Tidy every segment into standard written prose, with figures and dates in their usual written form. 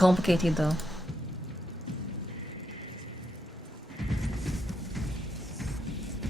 complicated though.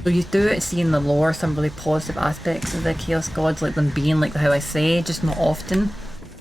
So you do see in the lore some really positive aspects of the Chaos Gods, like them being like how I say, just not often.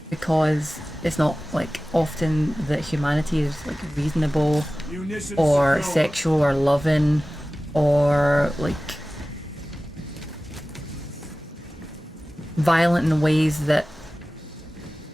Because it's not like often that humanity is like reasonable or sexual or loving or like violent in ways that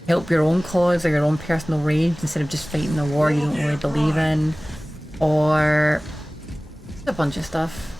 help your own cause or your own personal rage instead of just fighting the war you don't really believe in, or a bunch of stuff.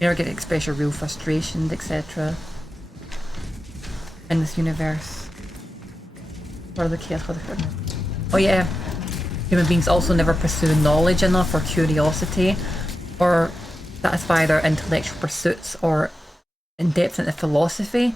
You never get to express your real frustrations, etc. in this universe. What are the Chaos Gods? Oh yeah, human beings also never pursue knowledge enough or curiosity or satisfy their intellectual pursuits or in depth into philosophy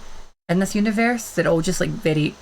in this universe. They're all just like very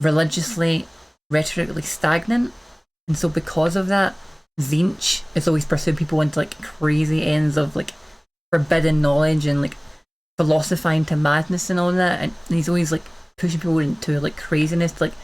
religiously, rhetorically stagnant, and so because of that, Tzeentch is always pursuing people into like crazy ends of like forbidden knowledge and like philosophizing to madness and all that, and he's always like pushing people into like craziness to like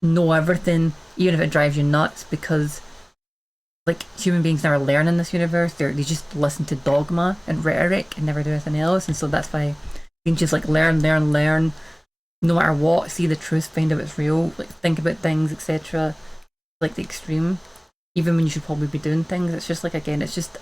know everything, even if it drives you nuts, because like human beings never learn in this universe. They just listen to dogma and rhetoric and never do anything else, and so that's why you can just like learn, no matter what, see the truth, find out it's real, like think about things, etc. Like the extreme, even when you should probably be doing things. It's just like, again, it's just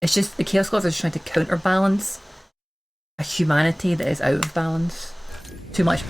the Chaos Gods are just trying to counterbalance a humanity that is out of balance. Too much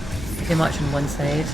on one side.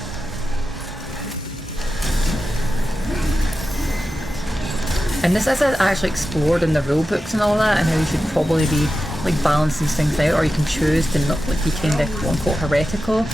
And this is actually explored in the rulebooks and all that, and how you should probably be like balancing things out, or you can choose to not like be kind of quote unquote heretical.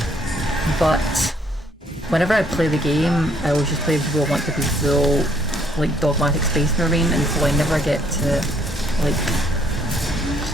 But whenever I play the game, I always just play with people who want to be full like dogmatic space marine, and so I never get to like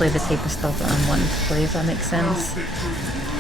play the type of stuff that I'm wanting to play, if that makes sense.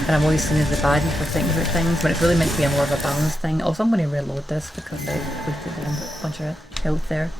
And I'm always seen as the baddie for thinking about things, but it's really meant to be a more of a balanced thing. Also, I'm going to reload this because I wasted a bunch of health there.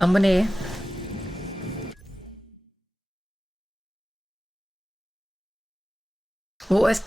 I'm gonna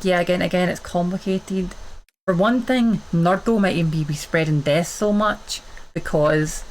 yeah, again, it's complicated. For one thing, Nurgle might even be spreading death so much because,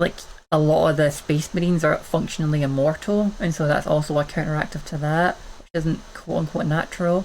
like, a lot of the Space Marines are functionally immortal, and so that's also a counteractive to that, which isn't quote-unquote natural.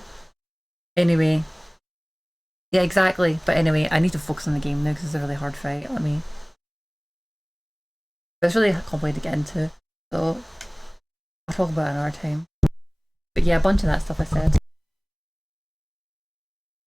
Anyway. Yeah, exactly. But anyway, I need to focus on the game now because it's a really hard fight. It's really complicated to get into, so I'll talk about it another time. But yeah, a bunch of that stuff I said.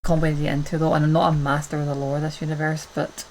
Complicated to get into though, and I'm not a master of the lore of this universe, but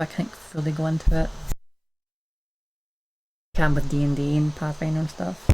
I can't fully go into it. I can with D&D and Pathfinder and stuff.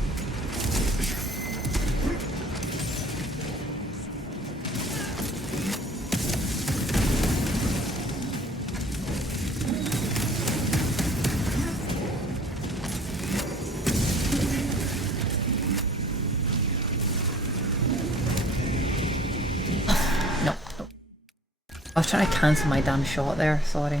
I was trying to cancel my damn shot there, sorry.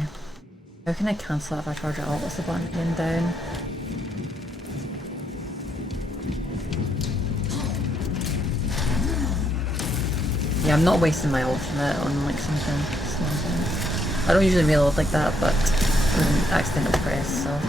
How can I cancel that if I charge it up? What's the button again? Down? Yeah, I'm not wasting my ultimate on like something small. I don't usually reload like that, but it was an accidental press, so...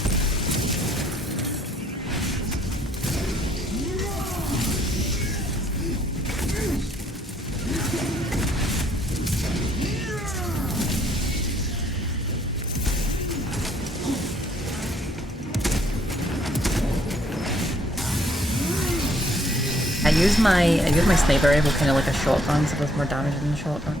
I use my sniper rifle kind of like a shotgun, so it does more damage than the shotgun.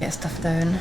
Get stuff down.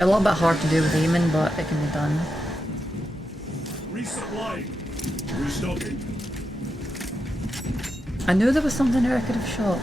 A little bit hard to do with aiming, but it can be done. flying. Restocking. I knew there was something there I could have shot.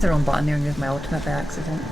The wrong button there and used my ultimate by accident.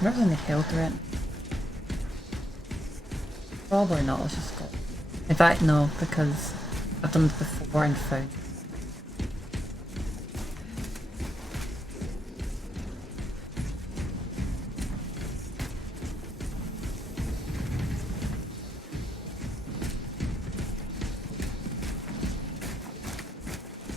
Where's in the hill threat? Probably not, let's just go. In fact, no, because I've done this before and found.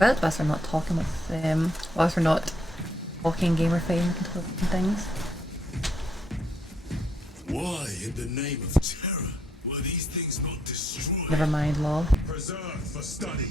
Well, whilst we're not talking with whilst we're not talking gamer fighting control and things. Why, in the name of terror, were these things not destroyed? Never mind, law. Preserved for study.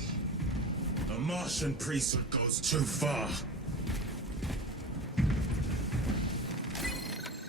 A Martian priesthood goes too far.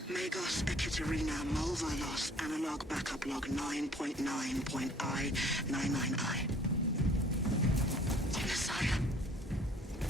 Magos Ekaterina Mulvalos analog backup log 9.9.I99I. Messiah,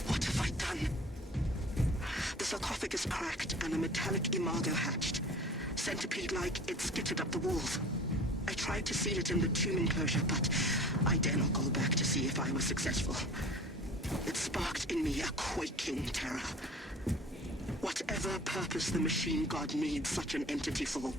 what have I done? The sarcophagus cracked and a metallic imago hatched. Centipede-like, it skittered up the walls. I tried to seal it in the tomb enclosure, but I dare not go back to see if I was successful. It sparked in me a quaking terror. Whatever purpose the machine god needs such an entity for,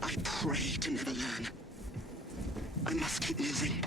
I pray to never learn. I must keep moving.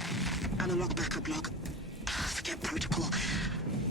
Analog backup log. Forget protocol.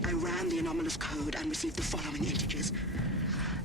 I ran the anomalous code and received the following integers.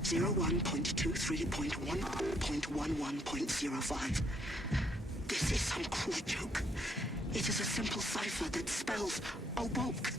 01.23.1.11.05. This is some cruel joke. It is a simple cipher that spells awoke.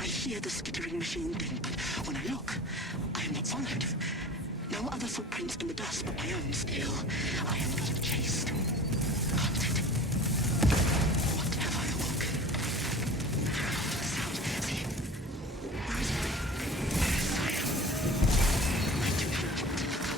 I hear the skittering machine thing, but when I look, I am not followed. No other footprints in the dust but my own still. I am being chased. Hunted. What have I awoke? Sound. See? Where is it? Messiah. I do not want to look up.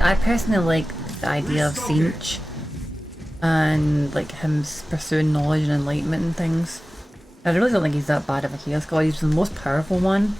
I personally like the idea of Sinch and like him pursuing knowledge and enlightenment and things. I really don't think he's that bad of a Chaos God. He's the most powerful one,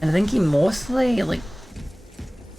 and I think he mostly, like,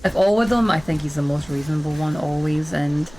of all of them, I think he's the most reasonable one always. And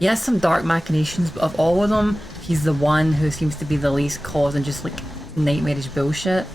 he has some dark machinations, but of all of them, he's the one who seems to be the least causing just like nightmarish bullshit.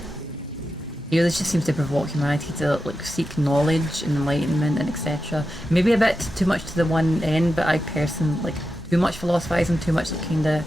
He really just seems to provoke humanity to like seek knowledge and enlightenment and etc. Maybe a bit too much to the one end, but I personally like too much philosophizing, too much like kind of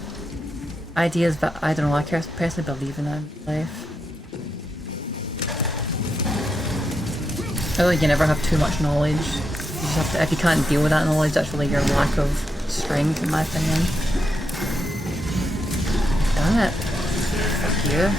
ideas. But I don't know. I personally believe in that in life. I feel like you never have too much knowledge. You just have to, if you can't deal with that knowledge, that's really your lack of strength, in my opinion. Damn it! Fuck you.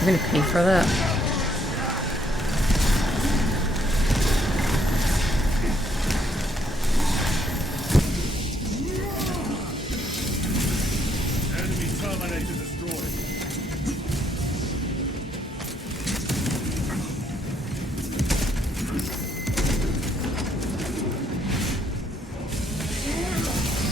I'm gonna pay for that. Enemy Terminator destroyed.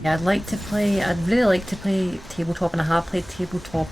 Yeah, I'd really like to play tabletop, and I have played tabletop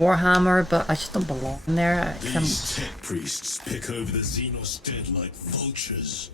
Warhammer, but I just don't belong there. These tech priests pick over the Xenos dead like vultures.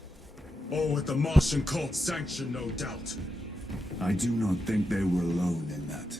All with the Martian cult's sanction, no doubt. I do not think they were alone in that.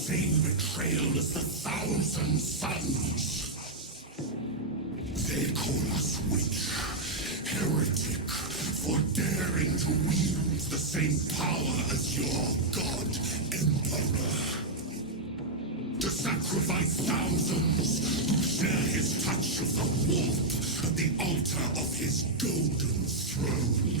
sacrifice thousands to share his touch of the warmth at the altar of his golden throne.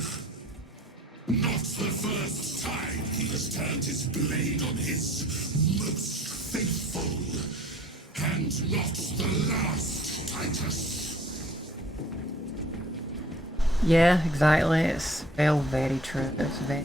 Not the first time he has turned his blade on his most faithful, and not the last, Titus. Yeah, exactly. It's very true. It's very.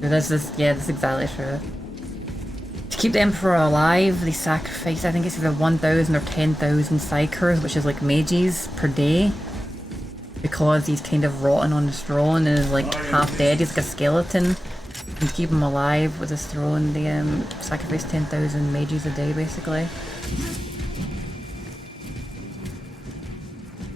This is exactly true. To keep the Emperor alive, they sacrifice, I think it's either 1,000 or 10,000 psychers, which is like mages per day. Because he's kind of rotting on his throne and is like half dead, he's like a skeleton. And to keep him alive with his throne, they sacrifice 10,000 mages a day basically.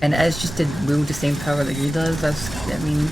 And it is just to wield the same power that he does. I mean,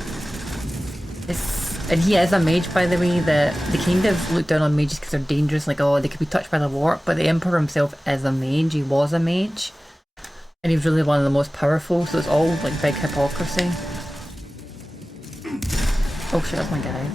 and he is a mage, by the way, that they kind of look down on mages because they're dangerous, like, oh, they could be touched by the warp, but the Emperor himself is a mage, he was a mage. And he was really one of the most powerful, so it's all, like, big hypocrisy. Oh shit, that's my guy.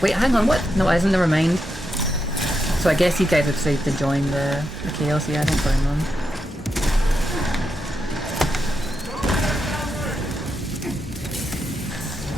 Wait, hang on, what? No, it isn't, never mind. So I guess these guys have decided to join the Chaos, yeah, I don't blame them.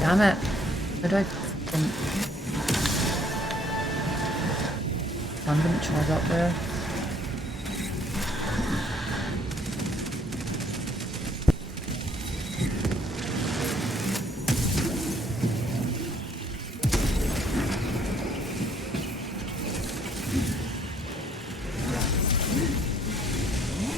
Damn it. How do I... I'm gonna charge up there.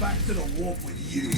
Back to the warp with you.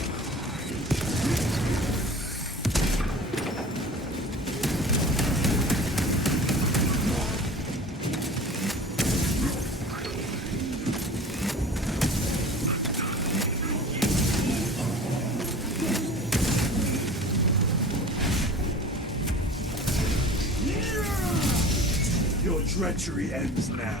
Your treachery ends now.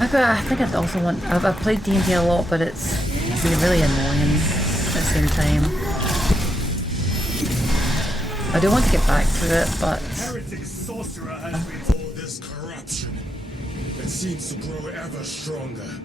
I think I'd also want... I've played D&D a lot, but it's been really annoying at the same time. I do want to get back to it, but... Heretic sorcerer has been... All this corruption, it seems to grow ever stronger.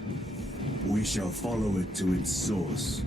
We shall follow it to its source.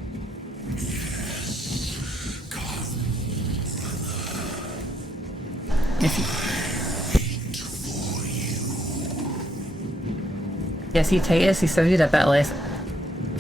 Yeah, see Titus, he sounded a bit less...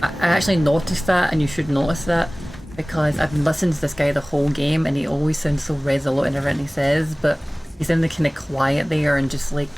I actually noticed that, and you should notice that, because I've been listening to this guy the whole game, and he always sounds so resolute in everything he says, but he sounded kind of quiet there, and just like,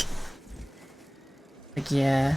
yeah,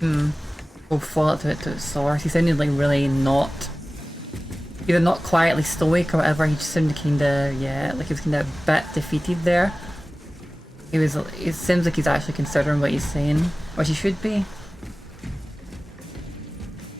we'll follow it to its source. He sounded like really not, either not quietly stoic or whatever, he just sounded kind of, yeah, like he was kind of a bit defeated there. It seems like he's actually considering what he's saying, which he should be.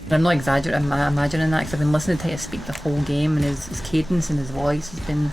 And I'm not exaggerating, I'm imagining that, because I've been listening to Titus speak the whole game, and his cadence and his voice has been...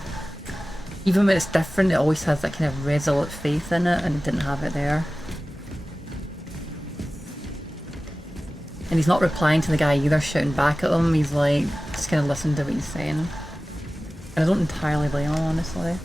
Even when it's different, it always has that kind of resolute faith in it, and it didn't have it there. And he's not replying to the guy either, shouting back at him, he's like, just kind of listening to what he's saying. And I don't entirely blame him, honestly.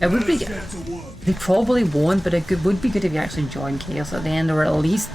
It would be... They probably won't, but it would be good if you actually joined Chaos at the end, or at least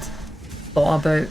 thought about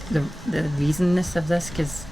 the reasonness of this, because,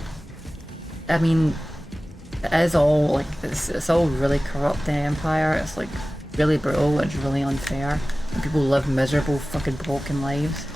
I mean, it is all, like, it's all really corrupt, the Empire. It's, like, really brutal, it's really unfair, and people live miserable, fucking broken lives.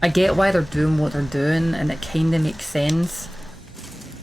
I get why they're doing what they're doing, and it kinda makes sense.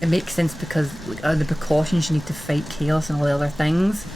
It makes sense because of the precautions you need to fight Chaos and all the other things.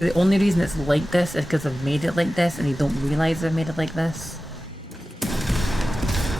The only reason it's like this is because they've made it like this, and they don't realise they've made it like this.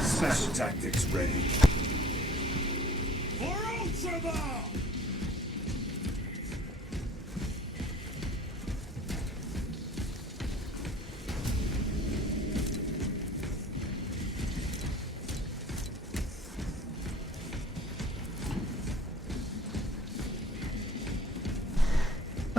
Special tactics ready. For Ultramar!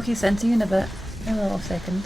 Okay, send you in a bit. In a little second.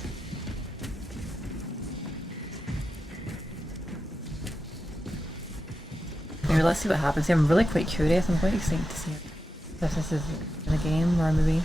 Anyway, let's see what happens here. I'm really quite curious. I'm quite excited to see if this is in the game or maybe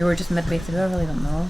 we're just midway through. I really don't know.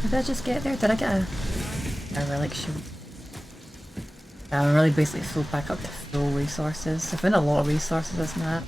Did I just get there? Did I get a relic shoot? I'm really basically filled back up to full resources. I've found a lot of resources this map.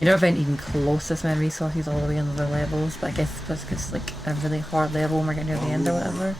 You never find even close to this many resources all the way on the levels, but I guess it's because it's like a really hard level and we're getting near the end or whatever.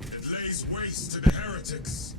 It lays waste to the heretics.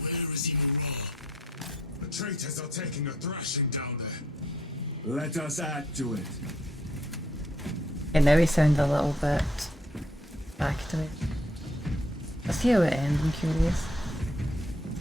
Where is Imara? The traitors are taking a thrashing down there. Let us add to it. And now we sound a little bit back to it. Let's see how it ends, I'm curious.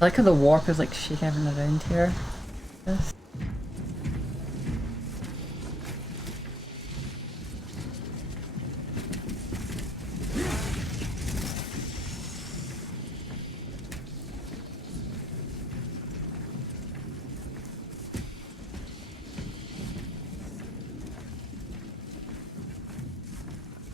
I like how the warp is like shaking everything around here. Yes.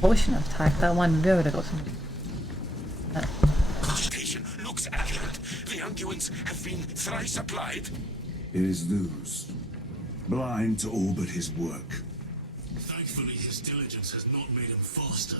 Probably shouldn't have attacked that one. Maybe I would have got some. Constipation looks accurate. The unguents have been thrice applied. It is Luz, blind to all but his work. Thankfully, his diligence has not made him faster.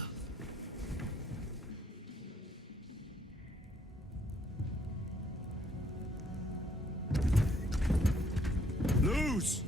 Luz!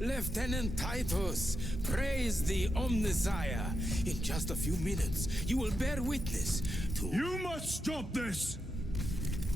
Lieutenant Titus, praise the Omnissiah. In just a few minutes, you will bear witness to... You must stop this!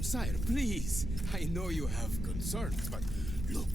Sire, please. I know you have concerns, but look,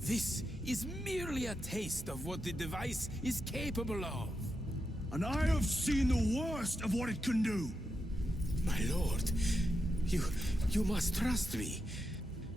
this is merely a taste of what the device is capable of. And I have seen the worst of what it can do. My lord, you must trust me.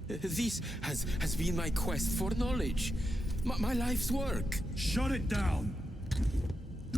This has been my quest for knowledge. My life's work. Shut it down.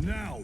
Now.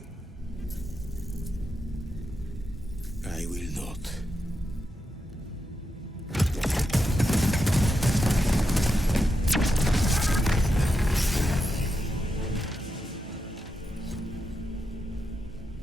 I will not.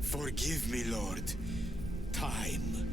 Forgive me, Lord. Time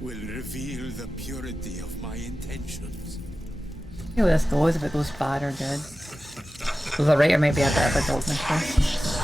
will reveal the purity of my intentions. See how this goes, if it goes bad or good. So the writer may be a bit of a dogma twist.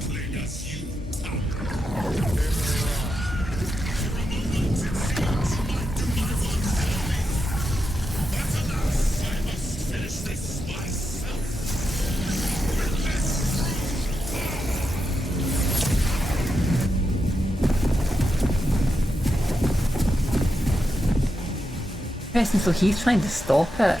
Interesting, so he's trying to stop it.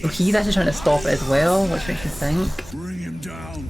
So he's actually trying to stop it as well, which makes you think. Bring him down.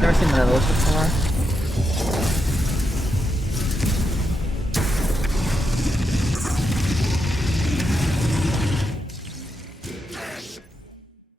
Never seen one of those before.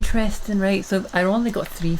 Interesting, right? So I only got 3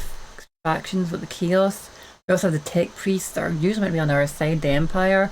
factions with the Chaos. We also have the Tech Priests that are usually meant to be on our side, the Empire.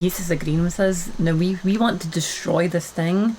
He's disagreeing with us. Now we want to destroy this thing,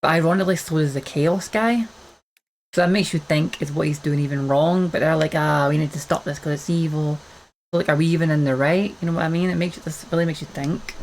but ironically so does the Chaos guy. So that makes you think, is what he's doing even wrong? But they're like, we need to stop this because it's evil. So like, are we even in the right? You know what I mean? This really makes you think.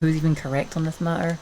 Who's even correct on this matter?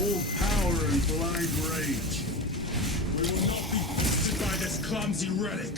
All power and blind rage. We will not be busted by this clumsy relic,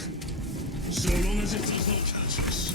so long as it does not touch us.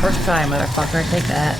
First try, motherfucker. Take that.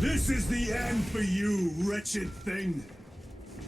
This is the end for you, wretched thing.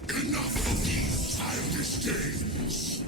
Enough of these childish games.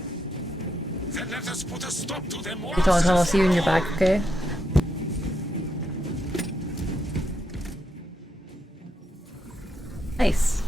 Then let us put a stop to them once. You don't I'll see you when you're back, okay? Nice.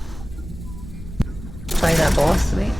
Try that boss, sweet.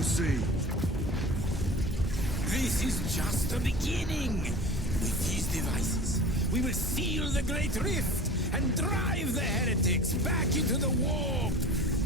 will see. This is just the beginning. With these devices, we will seal the Great Rift and drive the heretics back into the warp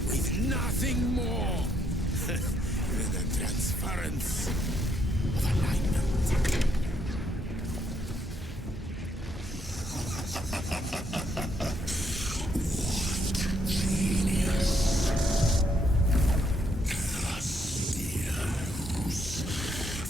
with nothing more than the transference of alignment.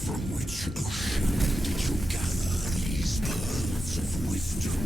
From which ocean did you gather these pearls of wisdom?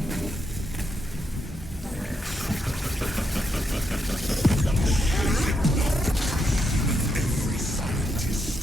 Every scientist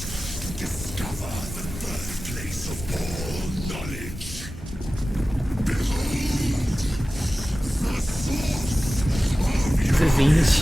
discover the birthplace of all knowledge. Behold, the source of your Disease.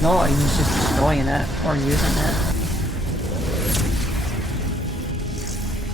No, he's just destroying it or using it.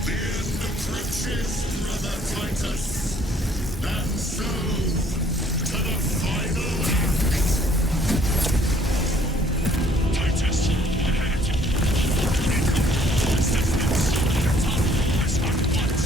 Fears the trenches, brother Titus. And so, to the final act. Titus, ahead. Assessments. Autonomous at once.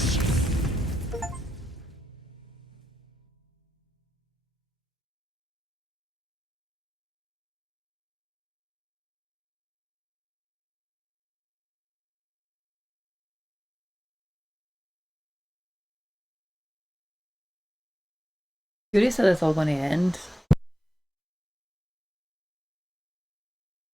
Curious how this all going to end.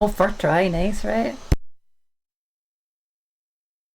Oh, first try, nice, right?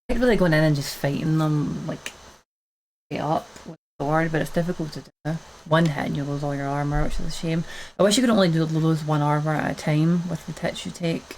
I like really going in and just fighting them, like, straight up with the sword, but it's difficult to do. One hit and you lose all your armor, which is a shame. I wish you could only lose one armor at a time with the tits you take.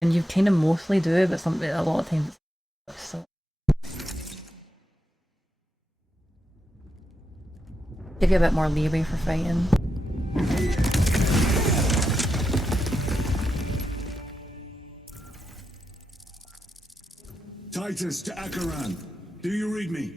And you kind of mostly do, but a lot of times it's so. Give you a bit more leeway for fighting. Titus to Acheran. Do you read me?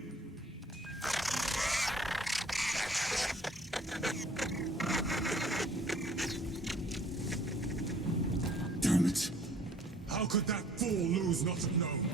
Damn it. How could that fool lose not have known?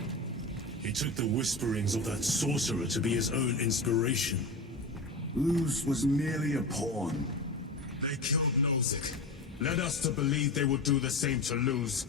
He took the whisperings of that sorcerer to be his own inspiration. Luz was merely a pawn. They killed Nozick. Led us to believe they would do the same to Luz.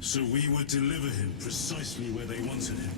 So we would deliver him precisely where they wanted him.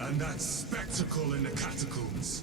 And that spectacle in the catacombs.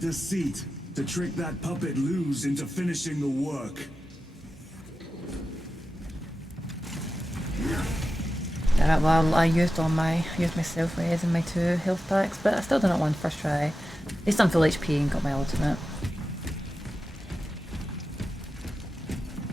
Deceit to trick that puppet Luz into finishing the work. Yeah, well, I used my self-raise and my 2 health packs, but I still did it one first try. At least I'm full HP and got my ultimate.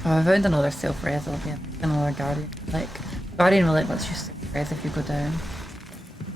Oh, I found another self-raise, there'll be another guardian. Like, guardian will let us use self-raise if you go down.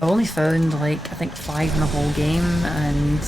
I've only found like, I think 5 in the whole game, and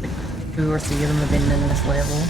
like, 2 or 3 of them have been in this level.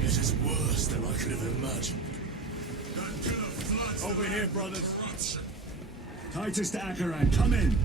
This is worse than I could have imagined. Over here, brothers. Titus to Acheran, come in!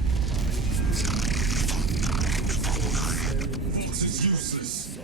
Force is useless.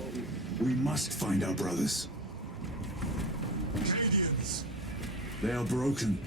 We must find our brothers. Canadians. They are broken.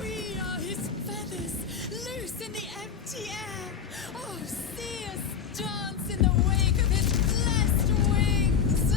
We are his feathers, loose in the empty air. Oh, see us dance in the wake of his blessed wings.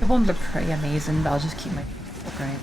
The ones are pretty amazing, but I'll just keep my upgrade.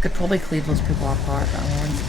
Could probably cleave those people apart, but I won't.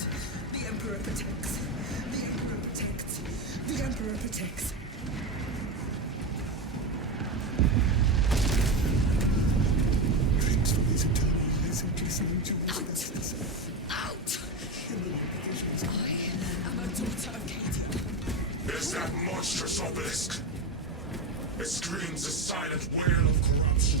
screams a silent wail of corruption.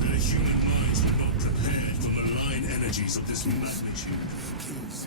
The human minds are not prepared for malign energies of this magnitude.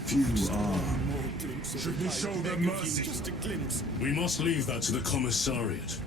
Few are. Should we show them mercy? Just a glimpse. We must leave that to the Commissariat.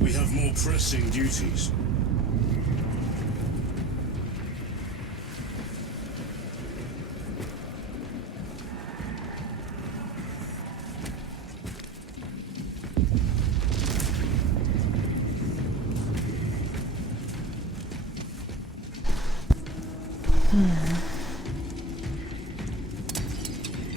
We have more pressing duties.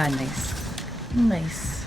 Ah, nice. Nice.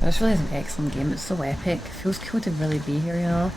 This really is an excellent game. It's so epic. It feels cool to really be here, you know.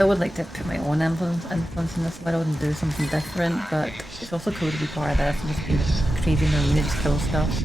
I would like to put my own influence in this world and do something different, but it's also cool to be part of this and just be crazy marine and just kill stuff.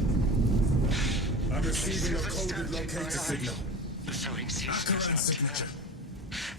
I'm receiving a coded locator signal. The sewing seems Akaran signature.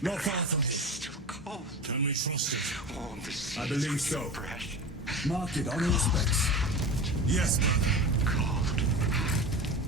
Not far from here. still cold. Can we trust it? Oh, the seas I believe were so. fresh. Mark it on your specs. Yes, brother. Cold.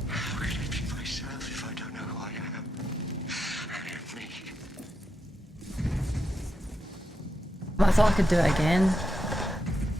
How can I be myself if I don't know who I am? Me. I thought I could do it again.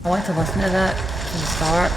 I wanted to listen to that from the start.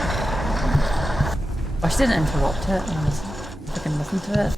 I just didn't interrupt it and I was fucking listening to it.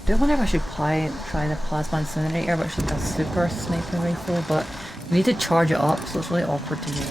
I do wonder if I should try the plasma incinerator, which is like a super sniper rifle, but you need to charge it up, so it's really awkward to use.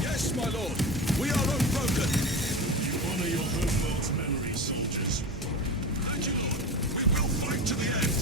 Yes, my lord. We are unbroken. You honor your homeworld's memory, soldiers. Thank you, Lord. We will fight to the end.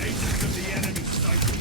Agents of the enemy sighted.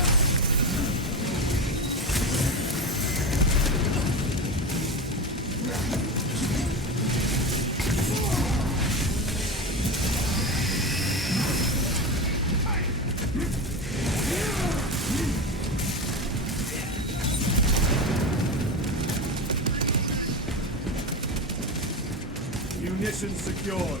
Munitions secured.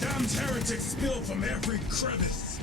Damned heretics spill from every crevice.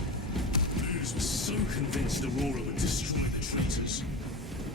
Luz was so convinced Aurora would destroy the traitors,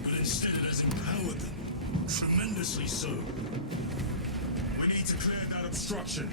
but instead has empowered them. Tremendously so. We need to clear that obstruction.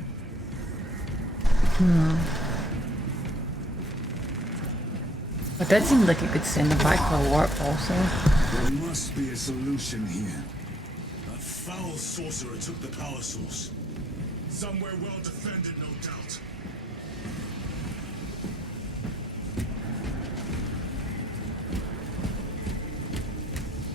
It did seem like it could send them back to warp also. There must be a solution here. That foul sorcerer took the power source. Somewhere well defended, no doubt.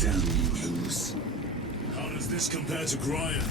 Damn you, Luz. How does this compare to Graya?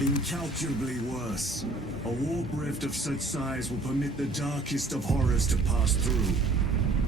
Incalculably worse. A warp rift of such size will permit the darkest of horrors to pass through.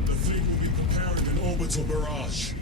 The fleet will be preparing an orbital barrage.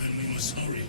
Then we must hurry.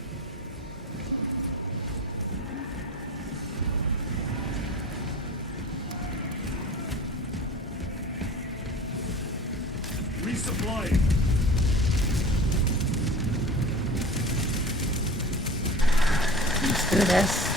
do this.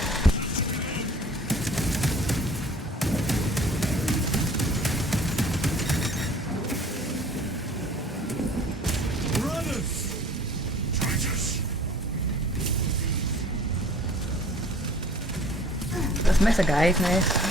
This makes a guy nice.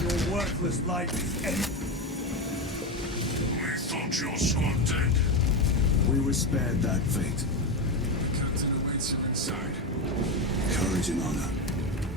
Your worthless life is empty. We thought your squad dead. We were spared that fate. The captain awaits you inside. Courage and honor.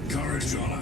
Courage, honor.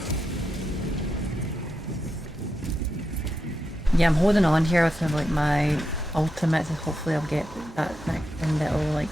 Yeah, I'm holding on here to like my ultimate, and hopefully I'll get that next thing that'll like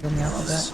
heal me up a bit.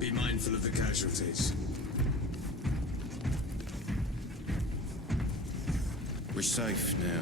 Be mindful of the casualties. We're safe now.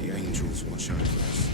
The angels watch over us.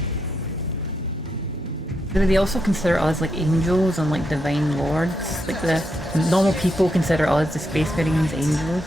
Do they also consider us like angels and like divine lords? Like the normal people consider us, the Space Marines, angels. You're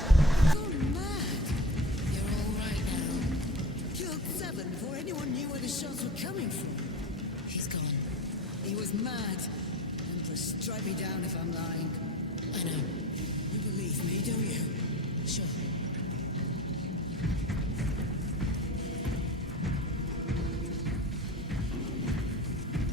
all right now. Killed 7 before anyone knew where the shots were coming from. He's gone. He was mad. Empress, strike me down if I'm lying. I know. You believe me, don't you? Sure.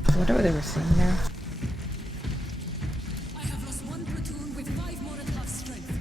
I wonder what they were saying there. I have lost 1 platoon with 5 more at half strength.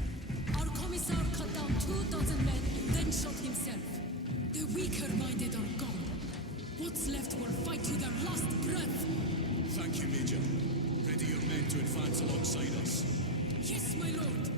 Our commissar cut down 2,000 men, then shot himself. The weaker-minded are gone. What's left will fight to their last breath. Thank you, Major. Ready your men to advance alongside us. Yes, my lord.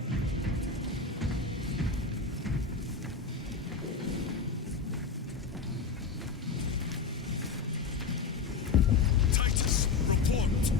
Titus, report!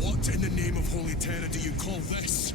What in the name of Holy Terror do you call this?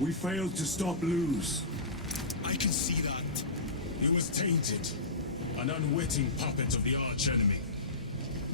We failed to stop Luz. I can see that. He was tainted. An unwitting puppet of the arch-enemy.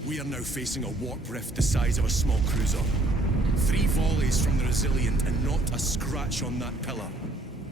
We are now facing a warp rift the size of a small cruiser. 3 volleys from the Resilient and not a scratch on that pillar.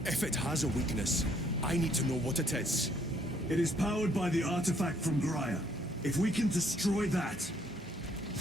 If it has a weakness, I need to know what it is. It is powered by the artifact from Graia. If we can destroy that,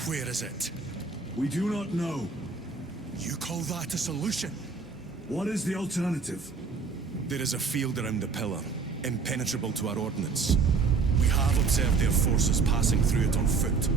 Where is it? we do not know. You call that a solution? What is the alternative? There is a field around the pillar, impenetrable to our ordnance. We have observed their forces passing through it on foot.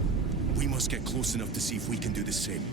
We must get close enough to see if we can do the same.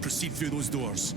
Proceed through those doors.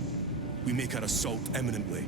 We make our assault imminently.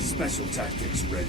Special tactics ready.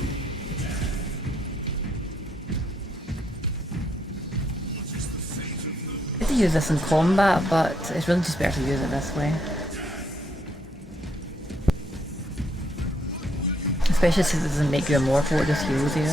I could use this in combat, but it's really just better to use it this way. Especially since it doesn't make you immortal, it just heals you.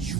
You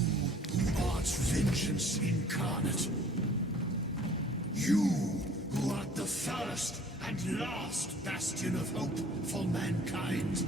who art vengeance incarnate. You who art the first and last bastion of hope for mankind.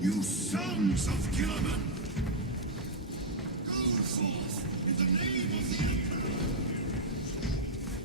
You sons of Gilliman! Go forth in the name of the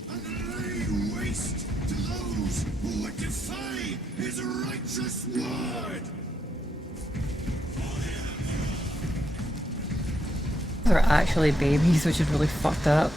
Emperor and lay waste to those who would defy his righteous word! They're actually babies, which is really fucked up.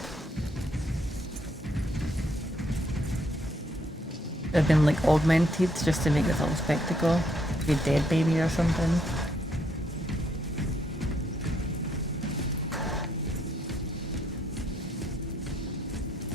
They've been like augmented just to make this little spectacle. Be a dead baby or something.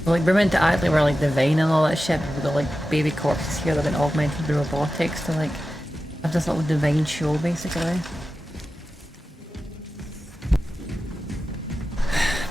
Like we're meant to act like we're like divine and all that shit, but we've got like baby corpses here that have been augmented with robotics to like have this little divine show basically.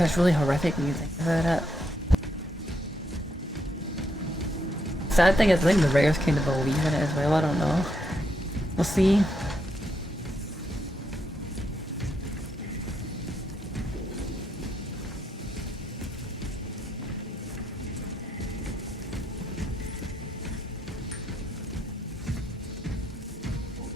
It's really horrific when you think about it. Sad thing is, I think the writers kind of believe in it as well, I don't know. We'll see.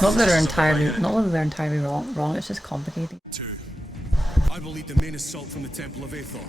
Not that they're entirely wrong, it's just complicated. I will lead the main assault from the Temple of Aethor.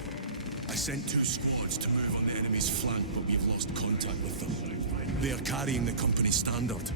I sent 2 squads to move on the enemy's flank, but we've lost contact with them. They are carrying the company standard.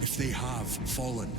If they have fallen...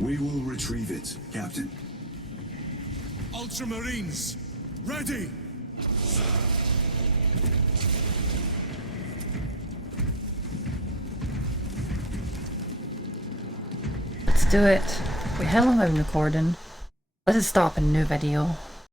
We will retrieve it, Captain. Ultramarines, ready! Let's do it. Wait, how long have I been recording? Let's just stop a new video.